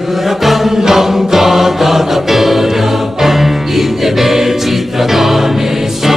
Gerakan langkah tatap ke depan, ITB Citra Ganesha.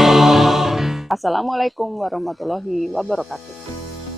Assalamualaikum warahmatullahi wabarakatuh.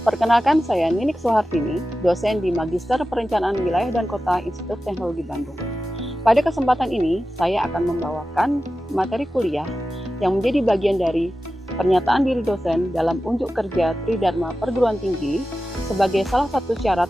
Perkenalkan, saya Ninik Suhartini, dosen di Magister Perencanaan Wilayah dan Kota Institut Teknologi Bandung. Pada kesempatan ini, saya akan membawakan materi kuliah yang menjadi bagian dari pernyataan diri dosen dalam unjuk kerja Tridharma Perguruan Tinggi sebagai salah satu syarat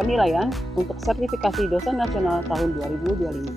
penilaian untuk sertifikasi dosen nasional tahun 2025.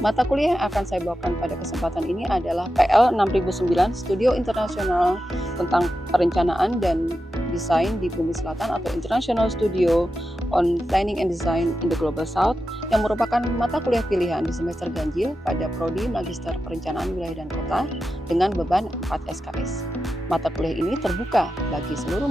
Mata kuliah yang akan saya bawakan pada kesempatan ini adalah PL 6009 Studio Internasional tentang perencanaan dan desain di Bumi Selatan atau International Studio on Planning and Design in the Global South yang merupakan mata kuliah pilihan di semester ganjil pada Prodi Magister Perencanaan Wilayah dan Kota dengan beban 4 SKS. Mata kuliah ini terbuka bagi seluruh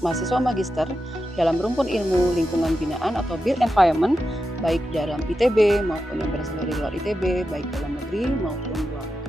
mahasiswa magister dalam rumpun ilmu lingkungan binaan atau built environment, baik dalam ITB maupun yang berasal dari luar ITB, baik dalam negeri maupun luar negeri.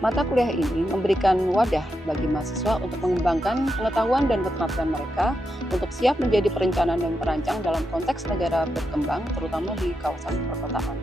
Mata kuliah ini memberikan wadah bagi mahasiswa untuk mengembangkan pengetahuan dan keterampilan mereka untuk siap menjadi perencana dan perancang dalam konteks negara berkembang, terutama di kawasan perkotaan.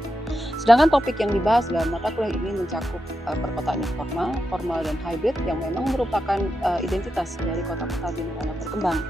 Sedangkan topik yang dibahas dalam mata kuliah ini mencakup perkotaan informal, formal, dan hybrid yang memang merupakan identitas dari kota-kota di negara berkembang.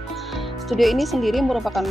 Studio ini sendiri merupakan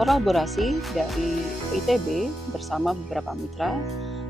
kolaborasi dari ITB bersama beberapa mitra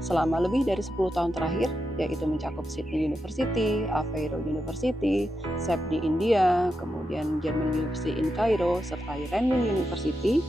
selama lebih dari 10 tahun terakhir, yaitu mencakup Sydney University, Aveiro University, SEP di India, kemudian German University in Cairo, serta Renmin University,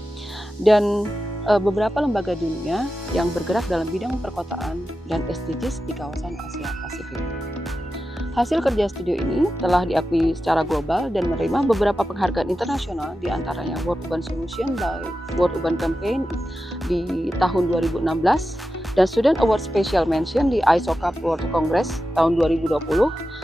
dan beberapa lembaga dunia yang bergerak dalam bidang perkotaan dan SDGs di kawasan Asia Pasifik. Hasil kerja studio ini telah diakui secara global dan menerima beberapa penghargaan internasional, di antaranya World Urban Solution by World Urban Campaign di tahun 2016 dan Student Award Special Mention di ISOCAP World Congress tahun 2020,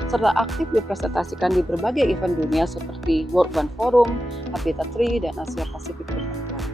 serta aktif dipresentasikan di berbagai event dunia seperti World Urban Forum, Habitat 3, dan Asia Pasifik Urban Plan.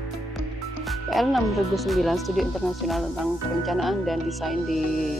PL 6009 Studio Internasional tentang perencanaan dan desain di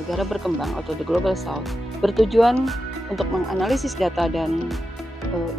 negara berkembang atau the Global South bertujuan untuk menganalisis data dan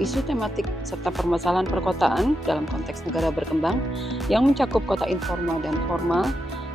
isu tematik serta permasalahan perkotaan dalam konteks negara berkembang yang mencakup kota informal dan formal,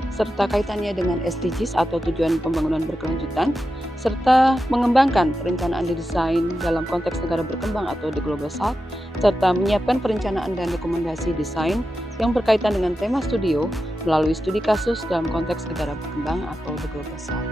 serta kaitannya dengan SDGs atau tujuan pembangunan berkelanjutan, serta mengembangkan perencanaan desain dalam konteks negara berkembang atau the Global South, serta menyiapkan perencanaan dan rekomendasi desain yang berkaitan dengan tema studio melalui studi kasus dalam konteks negara berkembang atau the Global South.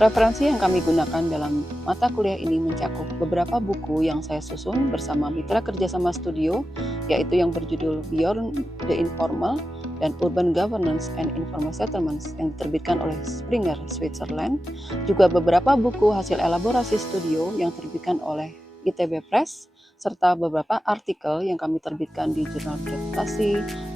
Referensi yang kami gunakan dalam mata kuliah ini mencakup beberapa buku yang saya susun bersama mitra kerjasama studio, yaitu yang berjudul Beyond the Informal dan Urban Governance and Informal Settlements yang diterbitkan oleh Springer, Switzerland, juga beberapa buku hasil elaborasi studio yang terbitkan oleh ITB Press, serta beberapa artikel yang kami terbitkan di jurnal reputasi,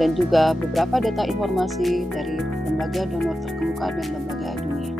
dan juga beberapa data informasi dari lembaga donor terkemuka dan lembaga dunia.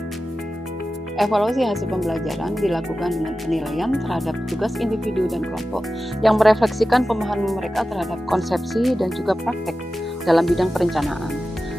Evaluasi hasil pembelajaran dilakukan dengan penilaian terhadap tugas individu dan kelompok yang merefleksikan pemahaman mereka terhadap konsepsi dan juga praktek dalam bidang perencanaan.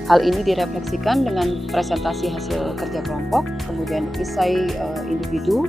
Hal ini direfleksikan dengan presentasi hasil kerja kelompok, kemudian esai individu,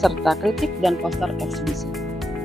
serta kritik dan poster eksibisi.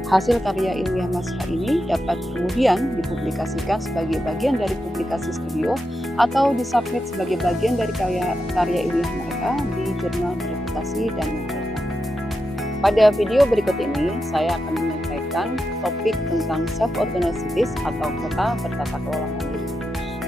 Hasil karya ilmiah mahasiswa ini dapat kemudian dipublikasikan sebagai bagian dari publikasi studio atau disubmit sebagai bagian dari karya ilmiah mereka di jurnal reputasi dan memperoleh. Pada video berikut ini, saya akan menyampaikan topik tentang self-organized cities atau kota bertata kelola mandiri.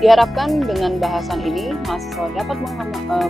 Diharapkan dengan bahasan ini, mahasiswa dapat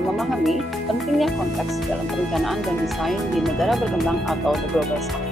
memahami pentingnya konteks dalam perencanaan dan desain di negara berkembang atau the Global South.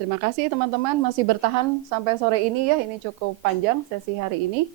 Terima kasih teman-teman masih bertahan sampai sore ini ya, ini cukup panjang sesi hari ini.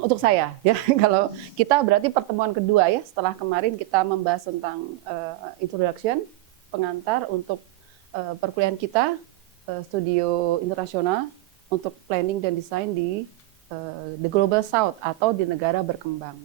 Untuk saya ya, kalau kita berarti pertemuan kedua ya, setelah kemarin kita membahas tentang introduction, pengantar untuk perkuliahan kita, studio internasional untuk planning dan desain di the Global South atau di negara berkembang.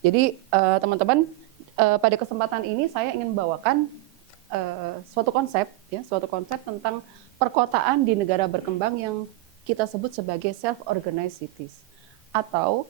Jadi teman-teman, pada kesempatan ini saya ingin membawakan suatu konsep tentang perkotaan di negara berkembang yang kita sebut sebagai self-organized cities atau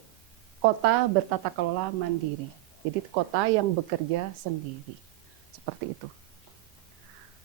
kota bertata kelola mandiri. Jadi kota yang bekerja sendiri. Seperti itu.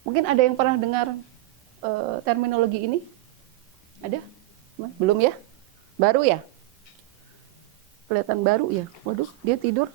Mungkin ada yang pernah dengar terminologi ini? Ada? Belum ya? Baru ya? Kelihatan baru ya? Waduh, dia tidur.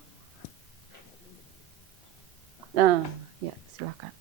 Nah, ya silakan.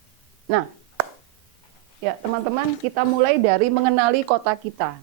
Nah, ya teman-teman, kita mulai dari mengenali kota kita,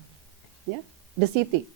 ya, the city,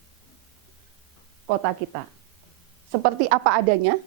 kota kita. Seperti apa adanya,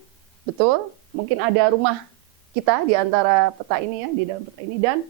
betul? Mungkin ada rumah kita di antara peta ini ya, di dalam peta ini, dan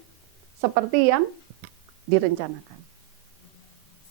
seperti yang direncanakan,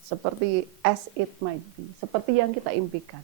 seperti as it might be, seperti yang kita impikan,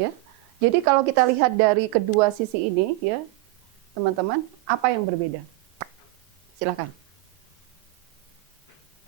ya. Jadi kalau kita lihat dari kedua sisi ini, ya. Teman-teman, apa yang berbeda? Silakan.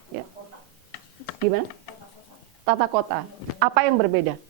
Ya. Gimana? Tata kota. Apa yang berbeda?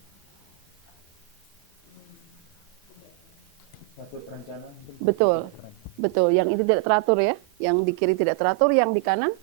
Betul. Betul. Yang ini tidak teratur ya. Yang di kiri tidak teratur, yang di kanan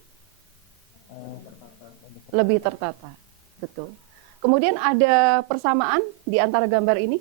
lebih tertata. Betul. Kemudian ada persamaan di antara gambar ini?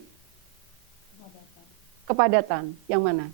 Kepadatan. Yang mana?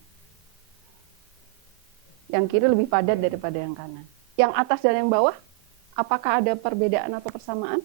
Yang kiri lebih padat daripada yang kanan. Yang atas dan yang bawah, apakah ada perbedaan atau persamaan?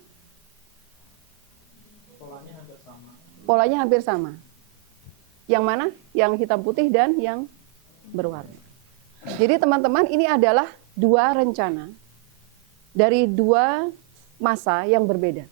Polanya hampir sama. Polanya hampir sama. Yang mana? Yang hitam putih dan yang berwarna. Jadi teman-teman, ini adalah dua rencana dari dua masa yang berbeda.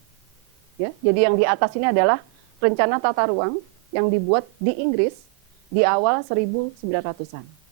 Ya, jadi yang di atas ini adalah rencana tata ruang yang dibuat di Inggris di awal 1900-an.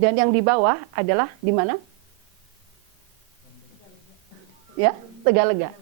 Dan yang di bawah adalah di mana? Ya, Tegalega.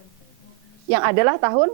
Yang adalah tahun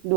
2000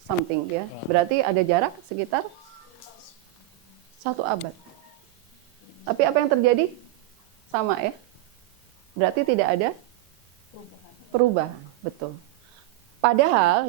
something ya. Berarti ada jarak sekitar 1 abad. Tapi apa yang terjadi? Sama ya. Berarti tidak ada perubahan, betul. Padahal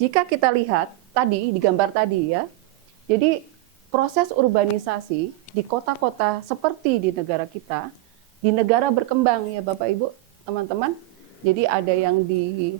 jika kita lihat tadi di gambar tadi ya. Jadi proses urbanisasi di kota-kota seperti di negara kita, di negara berkembang ya Bapak Ibu, teman-teman. Jadi ada yang di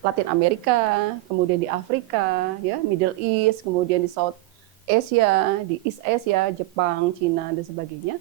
Latin Amerika, kemudian di Afrika, ya, Middle East, kemudian di South Asia, di East Asia, Jepang, Cina dan sebagainya.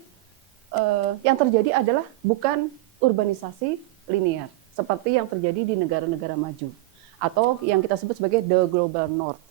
Yang terjadi adalah bukan urbanisasi linear seperti yang terjadi di negara-negara maju atau yang kita sebut sebagai the global north.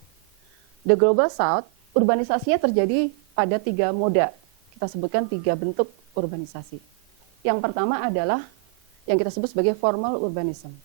The Global South, urbanisasinya terjadi pada 3 moda. Kita sebutkan 3 bentuk urbanisasi. Yang pertama adalah yang kita sebut sebagai formal urbanism.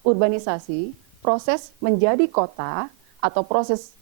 Urbanisasi, proses menjadi kota atau proses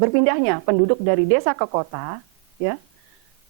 berpindahnya penduduk dari desa ke kota, ya,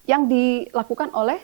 yang dilakukan oleh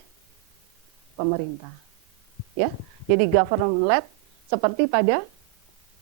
pemerintah. Ya, jadi government-led seperti pada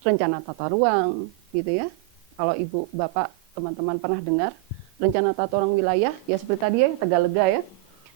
rencana tata ruang, gitu ya. Kalau ibu, bapak, teman-teman pernah dengar rencana tata ruang wilayah, ya seperti tadi ya, Tegalega ya.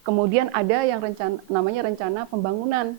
Kemudian ada yang namanya rencana pembangunan.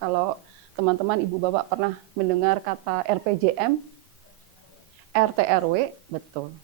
Kalau teman-teman, ibu, bapak pernah mendengar kata RPJM, RT/RW, betul.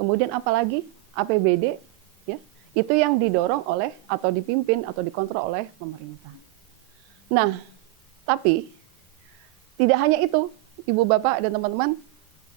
Kemudian apalagi APBD, ya, itu yang didorong oleh atau dipimpin atau dikontrol oleh pemerintah. Nah, tapi tidak hanya itu, ibu, bapak, dan teman-teman,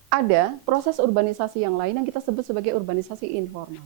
ada proses urbanisasi yang lain yang kita sebut sebagai urbanisasi informal.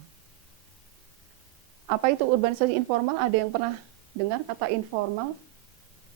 Apa itu urbanisasi informal? Ada yang pernah dengar kata informal?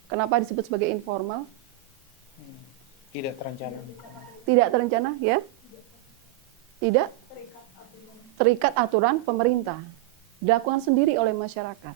Kenapa disebut sebagai informal? Tidak terencana. Tidak terencana, ya? Tidak terikat aturan pemerintah. Dilakukan sendiri oleh masyarakat.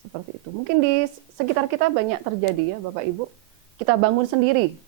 Seperti itu. Mungkin di sekitar kita banyak terjadi ya, Bapak Ibu. Kita bangun sendiri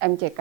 MCK.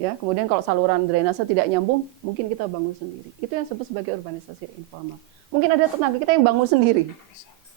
Ya, kemudian kalau saluran drainase tidak nyambung, mungkin kita bangun sendiri. Itu yang disebut sebagai urbanisasi informal. Mungkin ada tetangga kita yang bangun sendiri.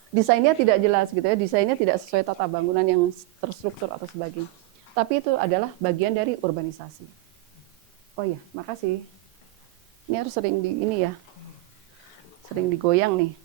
Desainnya tidak jelas gitu ya, desainnya tidak sesuai tata bangunan yang terstruktur atau sebagainya. Tapi itu adalah bagian dari urbanisasi. Oh iya, makasih. Ini harus sering sering digoyang nih.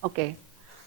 Oke.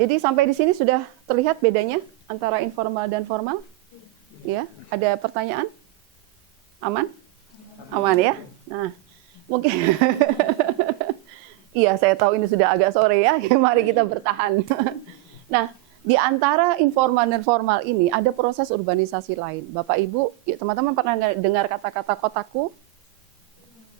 Jadi sampai di sini sudah terlihat bedanya antara informal dan formal? Ya, ada pertanyaan? Aman? Aman ya? Nah, mungkin iya, saya tahu ini sudah agak sore ya. Mari kita bertahan. Nah, di antara informal dan formal ini ada proses urbanisasi lain. Bapak Ibu, ya, teman-teman pernah dengar kata-kata kotaku?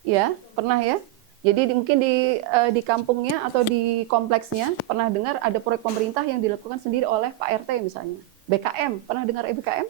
Ya, pernah ya? Jadi mungkin di kampungnya atau di kompleksnya pernah dengar ada proyek pemerintah yang dilakukan sendiri oleh Pak RT misalnya. BKM, pernah dengar BKM?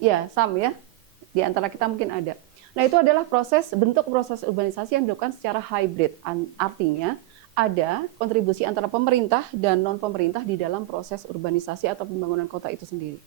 Ya, Sam ya. Di antara kita mungkin ada. Nah, itu adalah bentuk proses urbanisasi yang dilakukan secara hybrid. Artinya ada kontribusi antara pemerintah dan non-pemerintah di dalam proses urbanisasi atau pembangunan kota itu sendiri.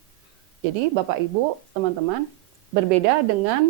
Jadi, Bapak Ibu, teman-teman, berbeda dengan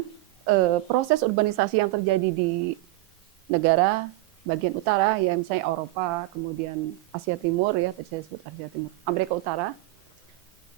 proses urbanisasi yang terjadi di negara bagian utara, ya misalnya Eropa, kemudian Asia Timur, ya tadi saya sebut Asia Timur, Amerika Utara.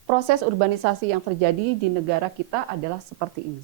Proses urbanisasi yang terjadi di negara kita adalah seperti ini.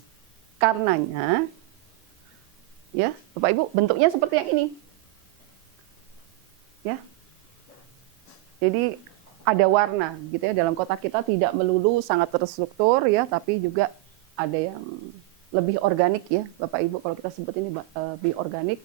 Karenanya, ya Bapak Ibu, bentuknya seperti yang ini. Ya, jadi ada warna, gitu ya. Dalam kota kita tidak melulu sangat terstruktur, ya, tapi juga ada yang lebih organik, ya, Bapak Ibu. Kalau kita sebut ini lebih organik,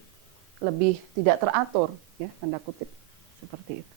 lebih tidak teratur, ya, tanda kutip, seperti itu.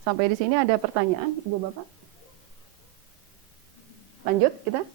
Sampai di sini ada pertanyaan, Ibu Bapak? Lanjut kita?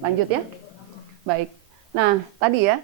Lanjut ya? Baik. Nah, tadi ya,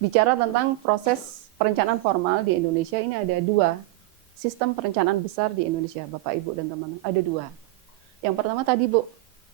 bicara tentang proses perencanaan formal di Indonesia, ini ada 2 sistem perencanaan besar di Indonesia, Bapak, Ibu, dan teman-teman. Ada 2. Yang pertama tadi, Bu,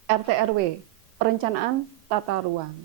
RT/RW, perencanaan tata ruang,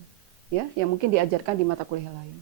ya, yang mungkin diajarkan di mata kuliah lain.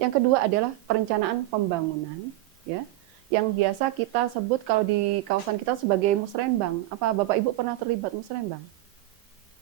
Yang kedua adalah perencanaan pembangunan, ya, yang biasa kita sebut kalau di kawasan kita sebagai musrenbang. Apa Bapak Ibu pernah terlibat musrenbang?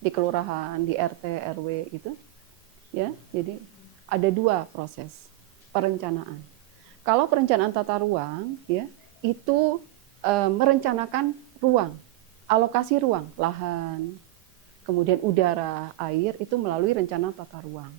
Di kelurahan, di RT, RW gitu. Ya, jadi ada 2 proses perencanaan. Kalau perencanaan tata ruang, ya, itu merencanakan ruang, alokasi ruang, lahan, kemudian udara, air, itu melalui rencana tata ruang.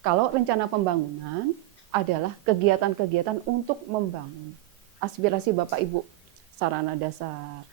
Kalau rencana pembangunan adalah kegiatan-kegiatan untuk membangun. Aspirasi Bapak Ibu, sarana dasar,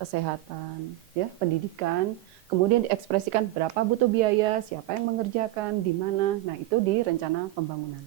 kesehatan, ya, pendidikan, kemudian diekspresikan berapa butuh biaya, siapa yang mengerjakan, di mana. Nah, itu di rencana pembangunan.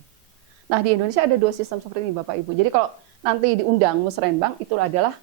Nah, di Indonesia ada 2 sistem seperti ini, Bapak Ibu. Jadi kalau nanti diundang musrenbang, itu adalah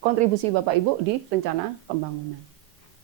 kontribusi Bapak Ibu di rencana pembangunan.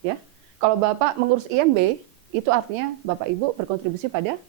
Ya, kalau Bapak mengurus IMB, itu artinya Bapak Ibu berkontribusi pada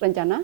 rencana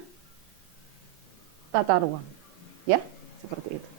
tata ruang. Ya, seperti itu.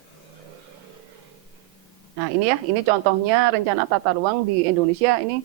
Nah, ini ya, ini contohnya rencana tata ruang di Indonesia. Ini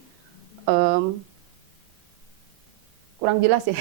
kurang jelas ya.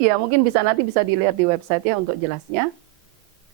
Ya, mungkin nanti bisa dilihat di website ya untuk jelasnya.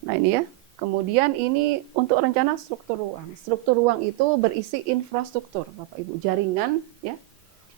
Nah, ini ya. Kemudian ini untuk rencana struktur ruang. Struktur ruang itu berisi infrastruktur, Bapak Ibu, jaringan, ya.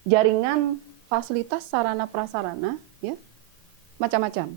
Jaringan fasilitas sarana prasarana, ya. Macam-macam.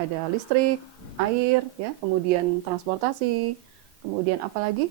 Ada listrik, air, ya, kemudian transportasi, kemudian apa lagi?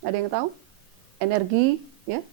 Ada yang tahu? Energi, ya,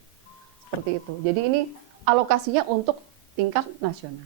seperti itu. Jadi ini alokasinya untuk tingkat nasional.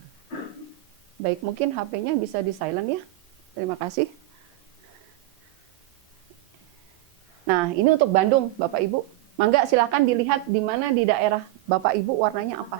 Baik, mungkin HP-nya bisa di silent ya. Terima kasih. Nah, ini untuk Bandung, Bapak Ibu. Mangga silakan dilihat di mana di daerah Bapak Ibu warnanya apa.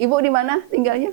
Ibu di mana tinggalnya?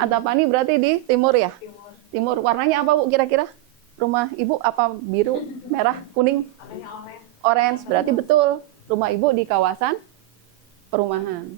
Antapani berarti di timur ya? Timur. Warnanya apa, Bu, kira-kira? Rumah Ibu apa biru, merah, kuning? Orange. Berarti betul. Rumah Ibu di kawasan perumahan.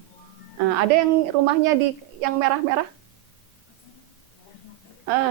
Nah, ada yang rumahnya di yang merah-merah?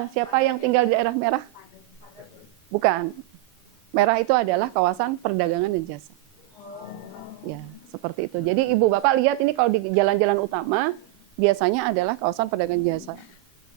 Siapa yang tinggal di daerah merah? Bukan. Merah itu adalah kawasan perdagangan dan jasa. Ya, seperti itu. Jadi Ibu Bapak lihat ini kalau di jalan-jalan utama biasanya adalah kawasan perdagangan jasa.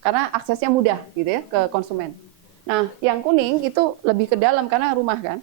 Karena aksesnya mudah gitu ya ke konsumen. Nah, yang kuning itu lebih ke dalam karena rumah kan.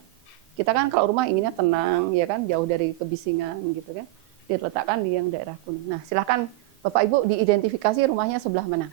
Kita kan kalau rumah inginnya tenang ya kan, jauh dari kebisingan gitu kan. Diletakkan di yang daerah kuning. Nah, silahkan Bapak Ibu diidentifikasi rumahnya sebelah mana.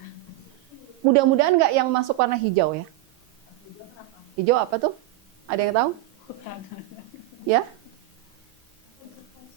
Mudah-mudahan nggak yang masuk warna hijau ya. Hijau apa tuh? Ada yang tahu? Ya?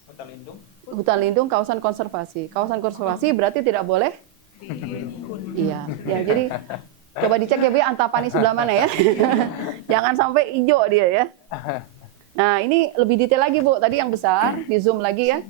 Hutan lindung. Hutan lindung, kawasan konservasi. Kawasan konservasi berarti tidak boleh? Iya. Ya, jadi coba dicek ya Bu, Antapani sebelah mana ya. Jangan sampai hijau dia ya. Nah, ini lebih detail lagi Bu. Tadi yang besar, di zoom lagi ya.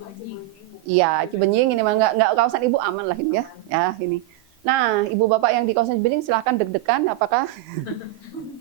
Iya, Cibenying ini mah nggak kawasan Ibu aman lah ini ya. Ya, ini. Nah, Ibu Bapak yang di kawasan Cibenying silahkan deg-degan apakah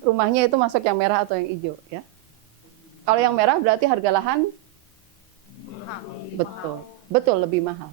rumahnya itu masuk yang merah atau yang hijau ya. Kalau yang merah berarti harga lahan betul. Betul lebih mahal.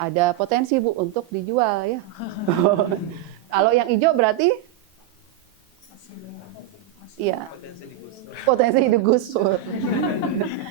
ada potensi Bu untuk dijual ya. Kalau yang hijau berarti iya, potensi digusur.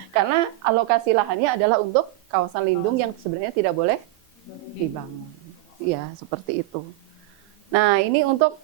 Karena alokasi lahannya adalah untuk kawasan lindung yang sebenarnya tidak boleh dibangun. Ya, seperti itu. Nah, ini untuk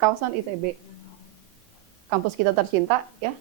kawasan ITB. Kampus kita tercinta ya.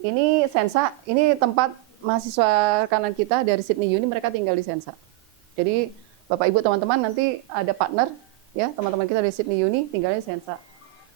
Ini Sensa, ini tempat mahasiswa kanan kita dari Sydney Uni, mereka tinggal di Sensa. Jadi Bapak Ibu teman-teman nanti ada partner ya, teman-teman kita dari Sydney Uni tinggalnya di Sensa.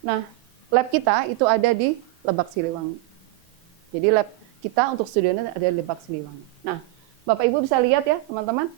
Nah, lab kita itu ada di Lebak Siliwangi. Jadi lab kita untuk studionya ada di Lebak Siliwangi. Nah, Bapak Ibu bisa lihat ya teman-teman,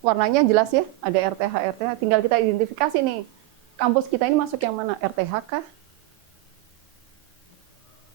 warnanya jelas ya, ada RTH, tinggal kita identifikasi nih, kampus kita ini masuk yang mana, RTH kah?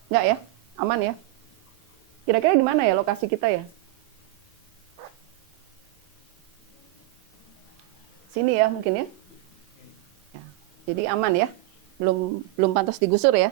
Enggak ya, aman ya? Kira-kira di mana ya lokasi kita ya? Sini ya mungkin ya? Ya, jadi aman ya? Belum pantas digusur ya?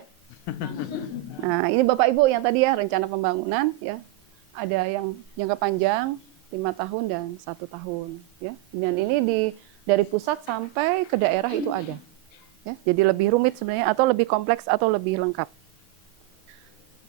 Nah, ini Bapak Ibu yang tadi ya rencana pembangunan ya. Ada yang jangka panjang 5 tahun dan 1 tahun ya. Dan ini dari pusat sampai ke daerah itu ada. Ya, jadi lebih rumit sebenarnya atau lebih kompleks atau lebih lengkap.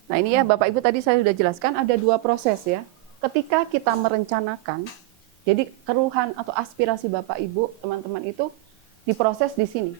Nah, ini ya Bapak Ibu tadi saya sudah jelaskan ada 2 proses ya. Ketika kita merencanakan, jadi keluhan atau aspirasi Bapak Ibu, teman-teman itu diproses di sini.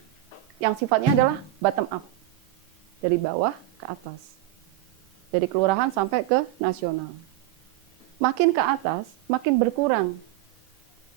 Yang sifatnya adalah bottom up. Dari bawah ke atas. Dari kelurahan sampai ke nasional. Makin ke atas, makin berkurang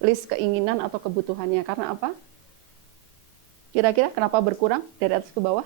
list keinginan atau kebutuhannya. Karena apa? Kira-kira kenapa berkurang dari atas ke bawah?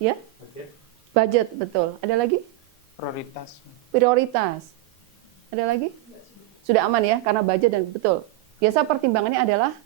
Ya? Budget, betul. Ada lagi? Prioritas. Prioritas. Ada lagi? Sudah aman ya, karena budget dan betul. Biasa pertimbangannya adalah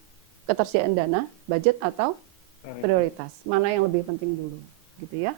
ketersediaan dana, budget atau prioritas. Mana yang lebih penting dulu, gitu ya.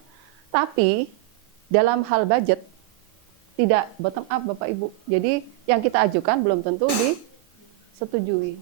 Tapi dalam hal budget tidak bottom up Bapak Ibu. Jadi yang kita ajukan belum tentu disetujui.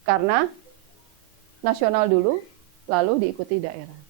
Karena nasional dulu, lalu diikuti daerah.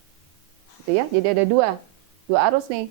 Gitu ya. Jadi ada dua arus nih.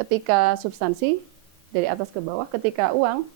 Ketika substansi dari atas ke bawah, ketika uang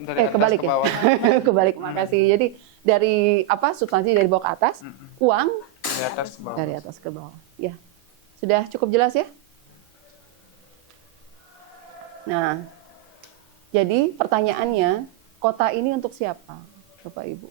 Dari atas kebalik ke bawah. ya. Kebalik, makasih. Jadi dari substansi dari bawah ke atas, uang Dari atas ke bawah. dari atas ke bawah. Ya. Sudah cukup jelas ya? Nah, jadi pertanyaannya, kota ini untuk siapa, Bapak Ibu?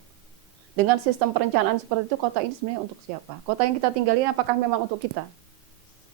Dengan sistem perencanaan seperti itu, kota ini sebenarnya untuk siapa? Kota yang kita tinggali apakah memang untuk kita?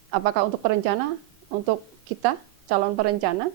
Apakah untuk perencana, untuk kita, calon perencana,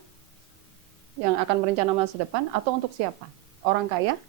yang akan merencana masa depan, atau untuk siapa? Orang kaya?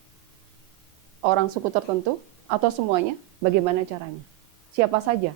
Orang suku tertentu? Atau semuanya? Bagaimana caranya? Siapa saja?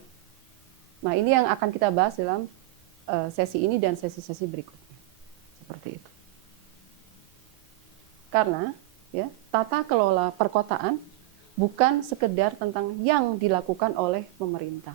Nah, ini yang akan kita bahas dalam sesi ini dan sesi-sesi berikutnya. Seperti itu. Karena ya, tata kelola perkotaan bukan sekedar tentang yang dilakukan oleh pemerintah.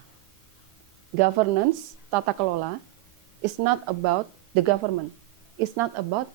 Governance, tata kelola, is not about the government. It's not about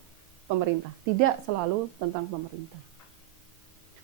pemerintah. Tidak selalu tentang pemerintah.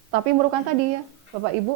Tapi merupakan tadi ya, Bapak Ibu,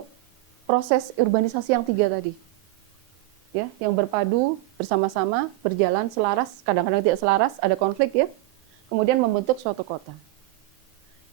proses urbanisasi yang 3 tadi. Ya, yang berpadu bersama-sama, berjalan selaras, kadang-kadang tidak selaras, ada konflik ya. Kemudian membentuk suatu kota.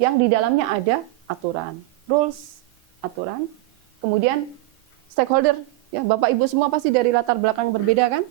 Yang di dalamnya ada aturan, rules, aturan. Kemudian stakeholder, ya, Bapak Ibu semua pasti dari latar belakang yang berbeda kan?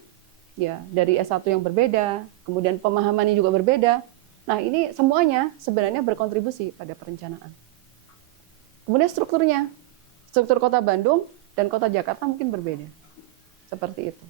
Ya, dari S1 yang berbeda, kemudian pemahamannya juga berbeda. Nah, ini semuanya sebenarnya berkontribusi pada perencanaan. Kemudian strukturnya, struktur Kota Bandung dan Kota Jakarta mungkin berbeda. Seperti itu.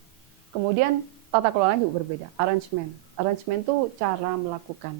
Kemudian tata kelola juga berbeda, arrangement. Arrangement itu cara melakukan.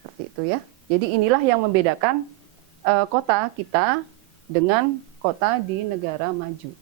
Seperti itu ya. Jadi inilah yang membedakan kota kita dengan kota di negara maju.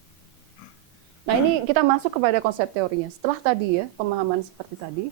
Nah, ini kita masuk kepada konsep teorinya. Setelah tadi ya, pemahaman seperti tadi,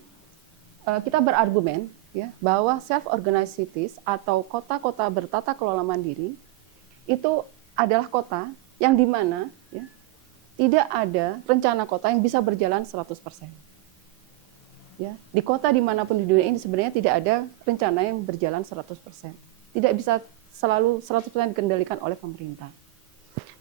kita berargumen ya bahwa self-organized cities atau kota-kota bertata kelola mandiri itu adalah kota yang di mana ya, tidak ada rencana kota yang bisa berjalan 100%. Ya, di kota dimanapun di dunia ini sebenarnya tidak ada rencana yang berjalan 100%. Tidak bisa selalu 100% dikendalikan oleh pemerintah.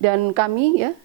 Dan kami ya,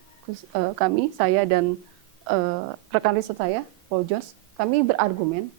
saya dan rekan riset saya, Paul Jones, kami berargumen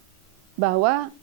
bahwa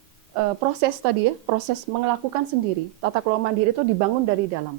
proses tadi ya, proses melakukan sendiri. Tata kelola mandiri itu dibangun dari dalam.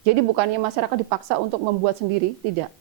Jadi bukannya masyarakat dipaksa untuk membuat sendiri, tidak.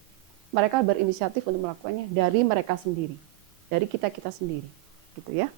Mereka berinisiatif untuk melakukannya dari mereka sendiri, dari kita-kita sendiri, gitu ya.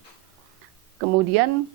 Kemudian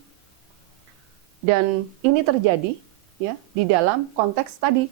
dan ini terjadi ya di dalam konteks tadi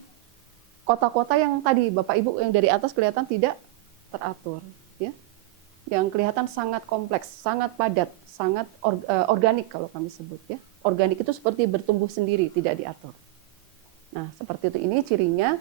kota-kota yang tadi Bapak Ibu yang dari atas kelihatan tidak teratur, ya. Yang kelihatan sangat kompleks, sangat padat, sangat organik kalau kami sebut ya. Organik itu seperti bertumbuh sendiri, tidak diatur. Nah, seperti itu ini cirinya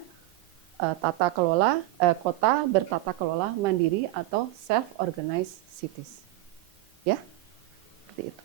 tata kelola kota bertata kelola mandiri atau self-organized cities. Ya. Seperti itu.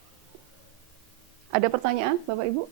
Ada pertanyaan Bapak Ibu?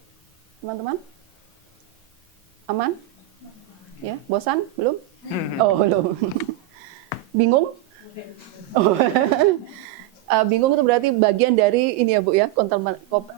Teman-teman? Aman? Ya, bosan? Belum? Oh, belum. Bingung? Oh. Bingung itu berarti bagian dari ini ya Bu ya,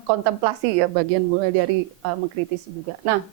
kontemplasi ya, bagian mulai dari mengkritisi juga. Nah,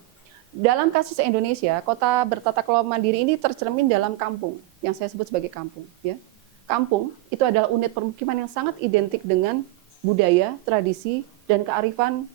dalam kasus Indonesia, kota bertata kelola mandiri ini tercermin dalam kampung, yang saya sebut sebagai kampung. Ya. Kampung itu adalah unit permukiman yang sangat identik dengan budaya, tradisi, dan kearifan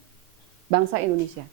bangsa Indonesia.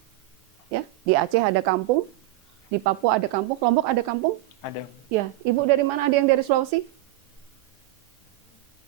Ya, di Aceh ada kampung, di Papua ada kampung, Lombok ada kampung. Ada. Ya, Ibu dari mana? Ada yang dari Sulawesi?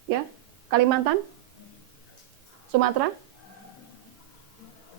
Ya, Kalimantan, Sumatera,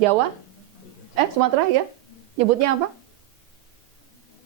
Jawa, Sumatera ya. Nyebutnya apa?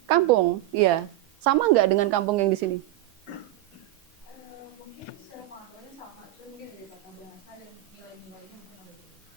Kampung, iya. Sama nggak dengan kampung yang di sini?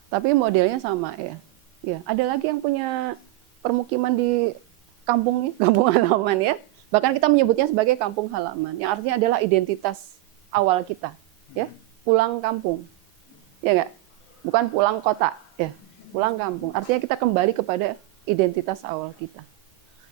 Tapi modelnya sama ya. Ya, ada lagi yang punya permukiman di kampung halaman ya. Bahkan kita menyebutnya sebagai kampung halaman, yang artinya adalah identitas awal kita, ya. Pulang kampung. Ya nggak? Bukan pulang kota, ya. Pulang kampung. Artinya kita kembali kepada identitas awal kita.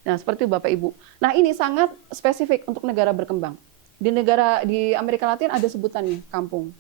Nah, seperti Bapak Ibu. Nah, ini sangat spesifik untuk negara berkembang. Di Amerika Latin ada sebutannya kampung.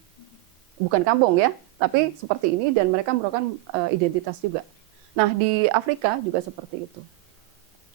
Bukan kampung ya, tapi seperti ini dan mereka merupakan identitas juga. Nah, di Afrika juga seperti itu.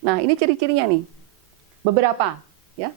Nah, ini ciri-cirinya nih. Beberapa ya.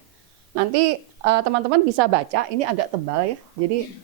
Nanti teman-teman bisa baca, ini agak tebal ya. Jadi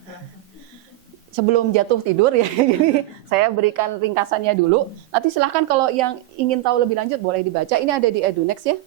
sebelum jatuh tidur ya, jadi saya berikan ringkasannya dulu. Nanti silahkan kalau yang ingin tahu lebih lanjut boleh dibaca. Ini ada di Edunext ya.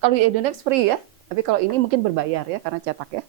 Kalau di Edunext free ya, tapi kalau ini mungkin berbayar ya karena cetak ya.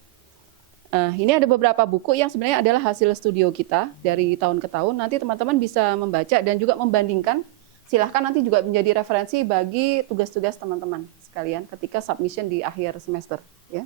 Ini ada beberapa buku yang sebenarnya adalah hasil studio kita dari tahun ke tahun. Nanti teman-teman bisa membaca dan juga membandingkan. Silahkan nanti juga menjadi referensi bagi tugas-tugas teman-teman sekalian ketika submission di akhir semester ya.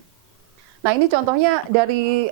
Nah, ini contohnya dari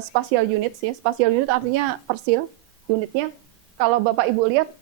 spatial units ya. Spatial unit artinya persil unitnya. Kalau Bapak Ibu lihat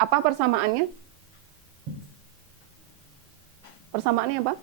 apa persamaannya? Persamaannya apa?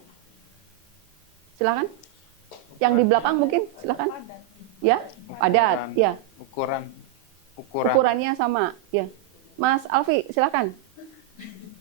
Silakan. Yang di belakang mungkin silakan. Ya, padat. Ya. Ukurannya sama. Ya. Mas Alfi, silakan.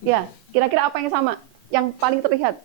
Ya, kira-kira apa yang sama? Yang paling terlihat?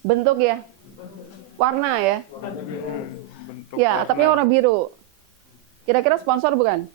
Bentuk ya, warna ya, Bentuk ya, atapnya warna biru. Kira-kira sponsor bukan?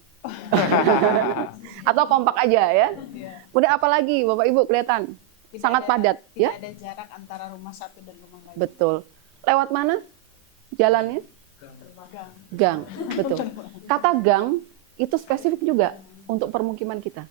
Atau kompak aja ya? Kemudian apa lagi, Bapak Ibu kelihatan? Sangat padat, ya? Tidak ada jarak antara rumah satu dan rumah lain. Betul. Lewat mana jalannya? Gang, betul. Kata gang itu spesifik juga untuk permukiman kita.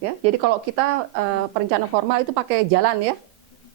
Ya, jadi kalau kita perencanaan formal itu pakai jalan ya,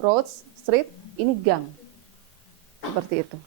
roads, street. Ini gang. Seperti itu.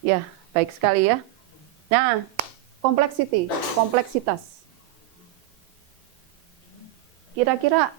Ya, baik sekali ya. Nah, kompleksitas. Kira-kira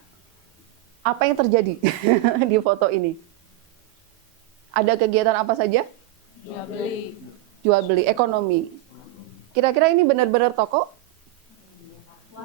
apa yang terjadi di foto ini? Ada kegiatan apa saja? Jual beli, ekonomi. Kira-kira ini benar-benar toko?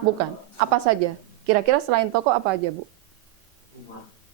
Bukan. Apa saja? Kira-kira selain toko apa aja, Bu?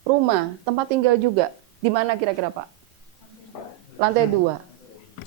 Rumah, tempat tinggal juga. Di mana kira-kira Pak? Lantai 2.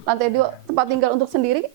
Lantai 2 tempat tinggal untuk sendiri?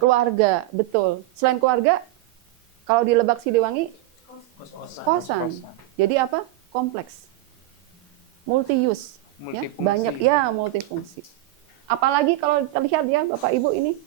Keluarga, betul. Selain keluarga, kalau di Lebak Siliwangi, kosan. Jadi apa? Kompleks. Multi-use. Ya? Banyak, ya multifungsi. Apalagi kalau terlihat ya Bapak Ibu ini.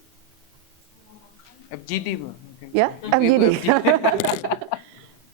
FGD, Bu. Ya, FGD.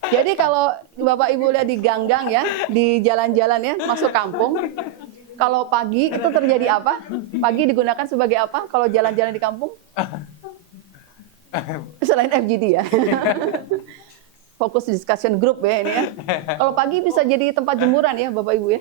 Jadi kalau Bapak Ibu lihat di gang-gang ya, di jalan-jalan ya, masuk kampung, Kalau pagi itu terjadi apa? Pagi digunakan sebagai apa kalau jalan-jalan di kampung? Selain FGD ya. Fokus discussion group ya ini ya. Kalau pagi bisa jadi tempat jemuran ya Bapak Ibu ya.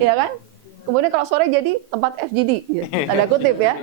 Iya kan? Kemudian kalau sore jadi tempat FGD, ya. Tanda kutip ya.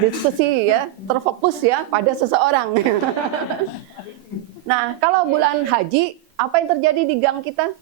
Diskusi ya, terfokus ya pada seseorang. Nah, kalau bulan haji, apa yang terjadi di gang kita?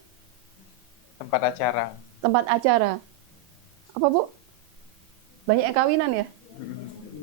Tempat acara. Tempat acara. Apa Bu? Banyak yang kawinan ya?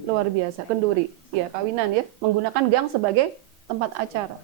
Luar biasa, kenduri. Ya, kawinan ya, menggunakan gang sebagai tempat acara.